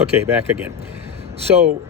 Okay, back again. So,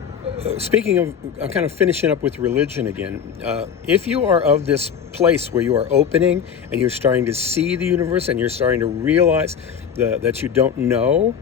speaking of, I'm kind of finishing up with religion again. If you are of this place where you are opening and you're starting to see the universe and you're starting to realize that you don't know,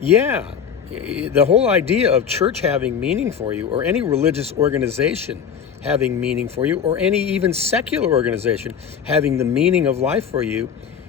yeah, the whole idea of church having meaning for you, or any religious organization having meaning for you, or any even secular organization having the meaning of life for you,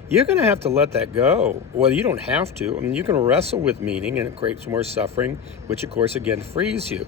you're going to have to let that go. Well, you don't have to. I mean, you can wrestle with meaning and it creates more suffering, which of course again frees you.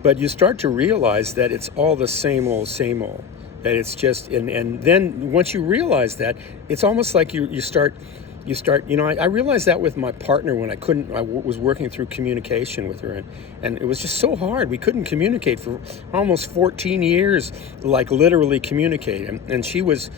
But you start to realize that it's all the same old, that it's just, and then once you realize that, it's almost like you start, I realized that with my partner when I was working through communication with her, and it was just so hard. We couldn't communicate for almost 14 years, like literally communicate. And she was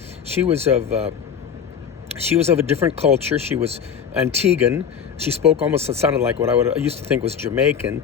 of a different culture. She was Antiguan. She spoke almost, it sounded like what I used to think was Jamaican,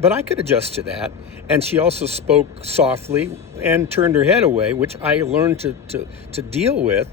but I could adjust to that. And she also spoke softly and turned her head away, which I learned to deal with.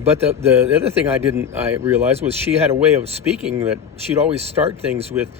But the other thing I realized was she had a way of speaking that she'd always start things with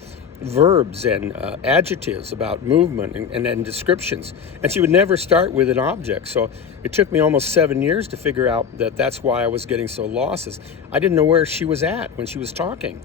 verbs and adjectives about movement and descriptions. And she would never start with an object. So it took me almost 7 years to figure out that that's why I was getting so lost. Is I didn't know where she was at when she was talking.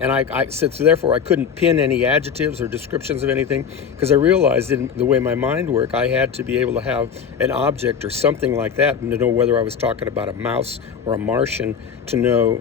And I said, so therefore I couldn't pin any adjectives or descriptions of anything, because I realized in the way my mind worked, I had to be able to have an object or something like that, and to know whether I was talking about a mouse or a Martian, to know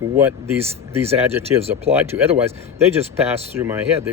what these adjectives applied to. Otherwise, they just passed through my head.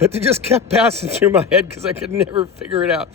But they just kept passing through my head because I could never figure it out.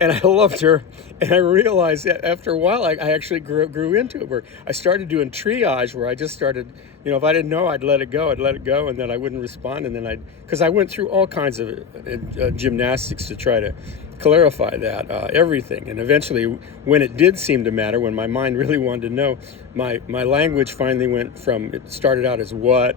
And I loved her, and I realized that after a while, I actually grew into it, where I started doing triage, where I just started, if I didn't know, I'd let it go, and then I wouldn't respond, and then because I went through all kinds of gymnastics to try to clarify that, everything. And eventually, when it did seem to matter, when my mind really wanted to know, my language finally went from, it started out as what,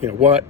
what,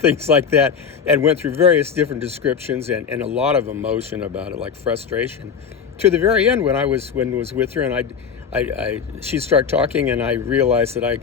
things like that, and went through various different descriptions and a lot of emotion about it, like frustration, to the very end when I was with her, and she'd start talking, and I realized that I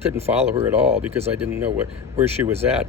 couldn't follow her at all because I didn't know where she was at.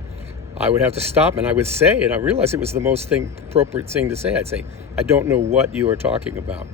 I would have to stop, and I would say, and I realized it was the most appropriate thing to say. I'd say, I don't know what you are talking about.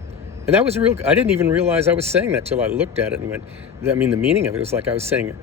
And that was I didn't even realize I was saying that till I looked at it and went, the meaning of it was like I was saying,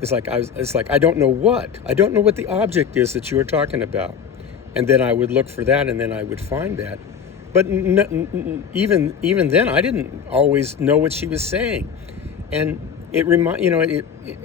it's like I don't know what the object is that you were talking about. And then I would look for that, and then I would find that. But even then, I didn't always know what she was saying. And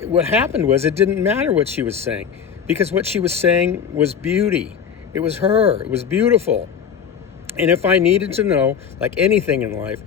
what happened was, it didn't matter what she was saying, because what she was saying was beauty. It was her. It was beautiful. And if I needed to know, like anything in life,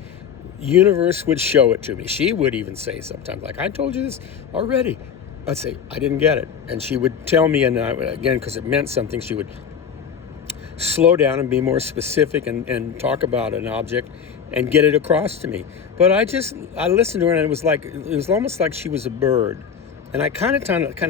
universe would show it to me. She would even say sometimes, like, I told you this already. I'd say, I didn't get it. And she would tell me, and again, because it meant something, she would slow down and be more specific and talk about an object and get it across to me. But I listened to her, and it was almost like she was a bird. And I kind of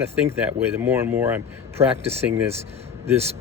think that way the more and more I'm practicing this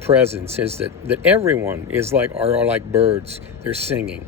presence, is that everyone are like birds. They're singing.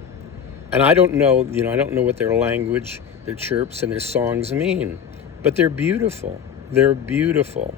And I don't know what their language, their chirps, and their songs mean, but they're beautiful. They're beautiful,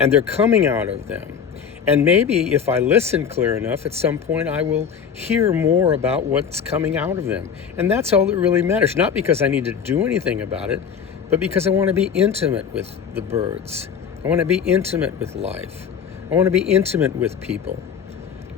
and they're coming out of them. And maybe if I listen clear enough, at some point I will hear more about what's coming out of them. And that's all that really matters. Not because I need to do anything about it, but because I want to be intimate with the birds. I want to be intimate with life. I want to be intimate with people.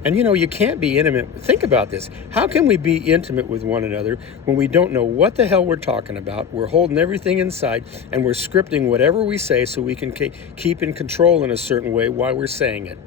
And you can't be intimate. Think about this. How can we be intimate with one another when we don't know what the hell we're talking about? We're holding everything inside, and we're scripting whatever we say so we can keep in control in a certain way while we're saying it.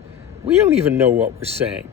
We don't even know what we're saying.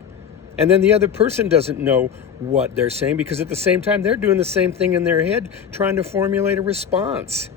And then the other person doesn't know what they're saying, because at the same time they're doing the same thing in their head, trying to formulate a response.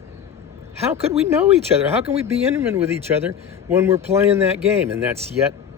How could we know each other? How can we be intimate with each other when we're playing that game? And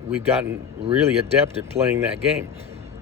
we've gotten really adept at playing that game.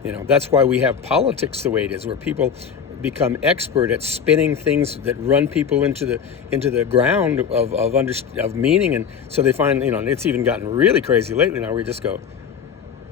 That's why we have politics the way it is, where people become expert at spinning things that run people into the ground of meaning. And so they find, it's even gotten really crazy lately now, where we just go,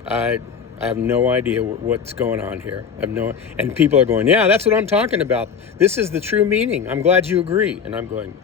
I have no idea what's going on here. And people are going, yeah, that's what I'm talking about. This is the true meaning. I'm glad you agree. And I'm going,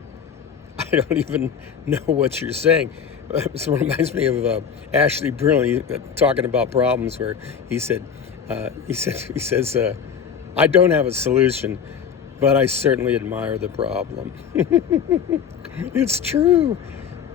I don't even know what you're saying. It reminds me of Ashley Brindley talking about problems where he says, I don't have a solution, but I certainly admire the problem. It's true.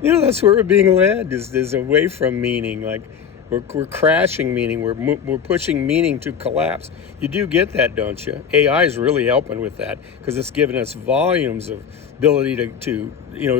That's where we're being led is away from meaning. Like we're crashing meaning. We're pushing meaning to collapse. You do get that, don't you? AI is really helping with that because it's giving us volumes of ability to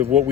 what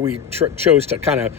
we chose to kind of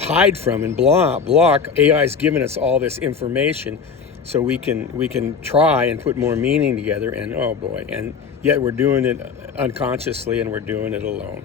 hide from and block. AI's giving us all this information so we can try and put more meaning together, and oh boy, and yet we're doing it unconsciously and we're doing it alone.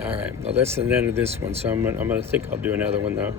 All right, well, that's the end of this one, so I'm gonna think I'll do another one though.